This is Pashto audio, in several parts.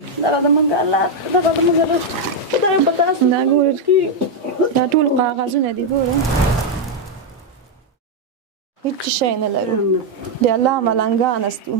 دغه زموږ حالات دغه زموږ خدای په تاسو دا ګورئ دا ټول کاغذونه دي ګورئ هیڅ شی نه لرو د الله ملنګان استو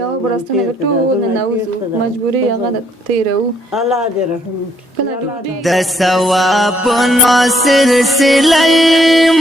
یو برستونه ټول ننوځو مجبوري هغه تیرو الله دې رحم وکړي د ثوابونو سلسله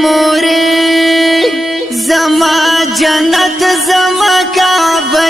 مورې زما جنت زما کعبه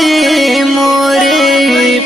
مورې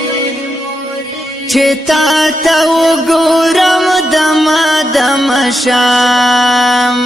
چې تا ته وګورم دمه دمه شام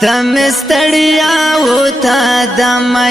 ته مې ستړیا وته دمه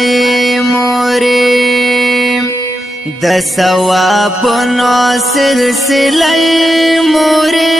مورې د ثوابونو سلسله مورې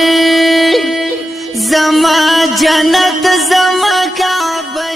زما جنت زما کعبه.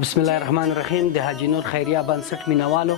بسم الله الرحمن الرحیم. د حاجي نور خیریه بنسټ مینوالو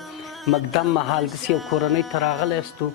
مقدم مهال داسې یو کورنۍ ته راغلی یاستو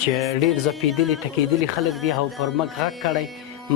چې ډېر ځپېدلي ټکېدلي خلک دي او پر موږ غږ کړی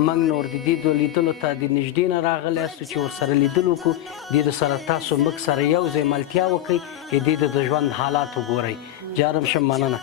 موږ نور د دې لیدلو ته د نږدې نه راغلی یاستو چې ورسره لیدل وکړو د دې سره تاسو موږ سره یو ځای ملتیا وکړئ د دې د ژوند حالات وګورئ. جارم شم مننه.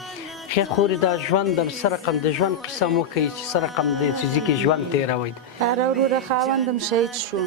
ښه خورې دا ژوند د څه رقم د ژوند قصه مو کوي چې څه رقم دی چې ځکه ژوند تېروئ. هره وروره خاوندم شهید شو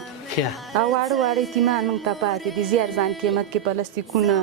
او واړه واړه یتیمان موږ ته پاتې دي زیار ځان قیمت کې پلاستیکونه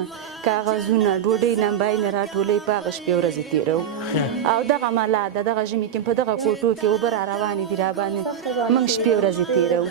کاغذونه ډوډۍ نمبای نه راټولوي په هغه شپې ورځې تېروو او دغه ملا ده دغه ژمي کې په دغه کوټو کې اوبه را روانې دي راباندې موږ شپې ورځې تېروو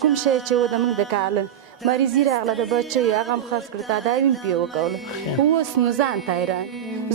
کوم شی چې و د موږ د کاله مریضي راغله د بچیو هغه هم خرڅ کړه تداوي مې پرې وکوله اوس نو ځان ته حیران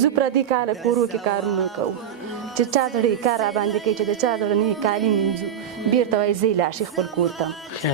زه پردي کاله کورو کې کارونه کوو چې چا زړه کار راباندې کوي چې د چا زړه نوي کالي مینځو بېرته وایي ځئ لاړ شي خپل کور ته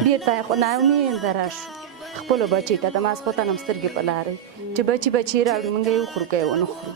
بېرته خو ناامیده راشو خپلو بچیو ته د ماسخوتن هم سترګې په لارئ چې بچي راوړي موږ یې وخورو که یې ونه خورو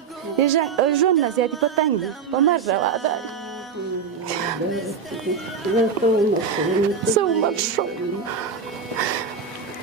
ژوند نه زیاتې په تنګ دي په مرګ روا ده څه عمر شو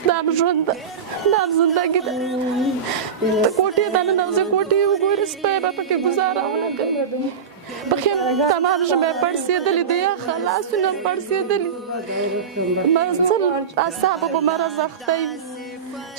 دا ژوند ده دا زندګي ده ته کوټې ته ننوځې کوټې وګورې سپی به پکې ګزاره ونه کوي پکې تمام ژمی پړسېدلي د یخه لاسونه هم پړسېدلي اعصابو په مرض اخته وي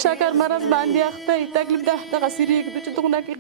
شکر مرض باندې اخته وي تکلیف دغسې رېږدو چې دغونه کې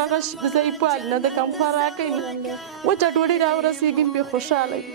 هغه ضعیفوالي نه د کم خوراکۍ نه وچه ډوډۍ راورسېږي پرې خوشحاله وي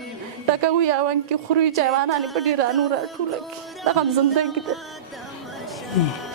ټکوي او انکې خوري چې حیوانان یې په ډېرانو راټوله کړي دغه هم زندګي ده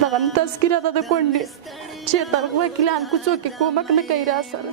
دغه هم تذکره ده د کونډې چېرته وکیلان کوڅو کې کومک نه کوي را سره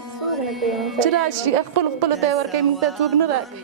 چې راشي خپلو ته یې ورکوي موږ ته څوک نه راکوي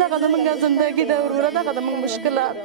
دغه زموږ زندګي ده وروره دغه زموږ مشکلات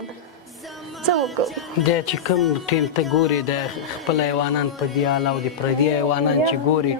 څه وکړو دی چې کوم ټیم ته ګورې د خپل حیوانان په دې حال او د پردي حیوانان چې ګورې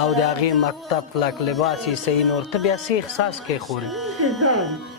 او د هغې مکتب کلک لباس یې صحیح نور ته بیا څه احساس کوې خورې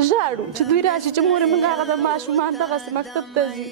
ژاړو چې دوی راشي چې مورې موږ هغه د ماشومان دغسې مکتب ته ځي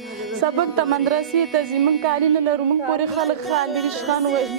سبق ته مدرسې ته ځي موږ کالي نه لرو موږ پورې خلک خاندي رشخان وهي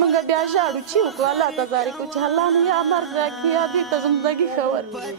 موږ بیا ژاړو چې وکړو الله ته زارۍ کوو چې الله نو یا مرګ راکړي یا دوی ته زندګي ښه ورکړي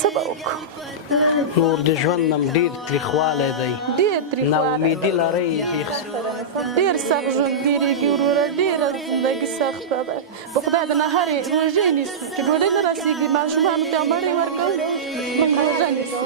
څه به وکړو نور د ژوند نه ډېر تریخوالی دی ډېر ناامیدي لرئ ډېر سخت ژوند تېرېږي وروره ډېره زندګي سخته ده په خدای د نه هرې روژې نیسو چې ډوډۍ نه رسېږي ماشومانو ته مړۍ ورکوو موږ روژه نیسو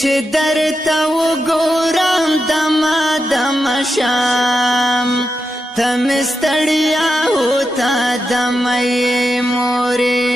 چې درته وګورم دمه دمه شام ته مې ستړیا وته دمه مورې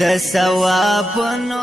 د ثوابونو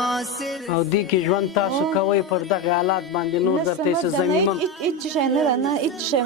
او دې کې ژوند تاسو کوئ پر دغه حالات باندې نور درته څه زمینه هېڅ شی نه ده نه هېڅ شی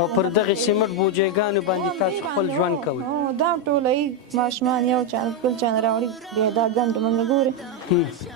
او پر دغې سیمټ بوجیګانو باندې تاسو خپل ژوند کوئ دا ټولوي ماشومان یو چا بل چا نه راوړي بیا دا ګنډ موږ ګورې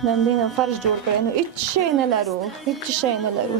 د همدې نه فرش جوړ کړی نو هېڅ شی نه لرو هېڅ شی نه لرو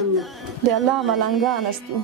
د الله ملنګان استو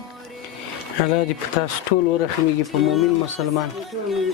الله دې په تاسو ټول ورحمېږي په مؤمن مسلمان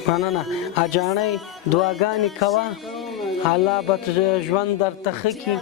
مننه اجاڼۍ دعاګانې کوه الله به ژوند درته ښه کړي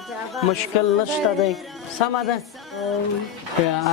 مشکل نشته دی سمه ده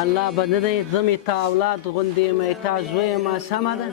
الله به نه دی زه مې تا اولاد غوندې یم تا زوی یم سمه ده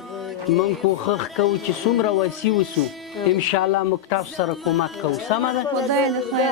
موږ کوښښ کوو چې څومره وسي اوسو انشاءالله موږ تاسو سره کومک کوو سمه ده خدای دې خیر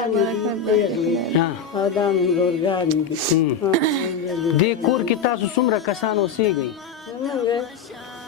دې کور کې تاسو څومره کسان اوسېږئ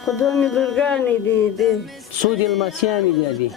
خو دوه مې لورګانې دي څو دې لمسیانې دي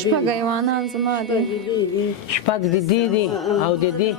شپږ حیوانان زما دي شپږ د دې دي او د دې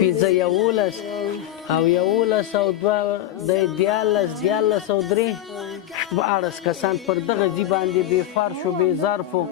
پنځه 11 او 11 او 2 د 14 او 3 18 کسان پر دغه ځای باندې بې فرشو بې ظرفو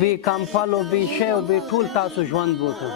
بې کمپلو بې شیو بې ټول تاسو ژوند وکړو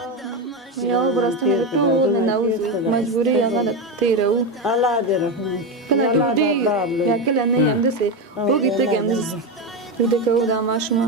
یو برستونه ټول نوځو مجبوري هغه تیرو الله دې رحم کله ډوډۍ یا کله نه هم دسې وګي ته هم دسې د کوو دا ماشومه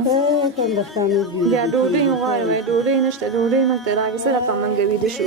بیا ډوډۍ غواړي ډوډۍ نشته ډوډۍ موږ ته راغی سره پمنګ ویده شو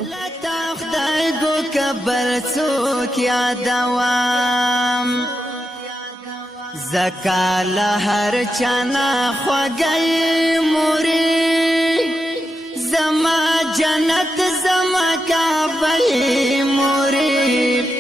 خدای ګو کبر څوک یادوم زکال هر چانا خوږی موري زما جنت زما کعبه موري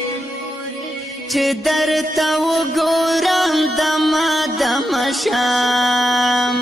چې درته وګورم دما دما شام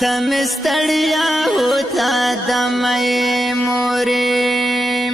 ته مې ستړیا هوتا دمې موري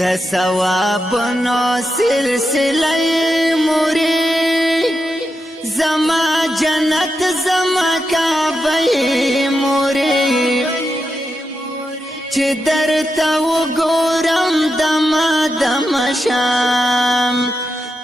د ثوابونو سلسله موري زما جنت زما کعبه موري چې درته وګورم دما دما شام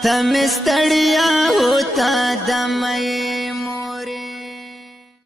ته مې ستړیا هوتا دمې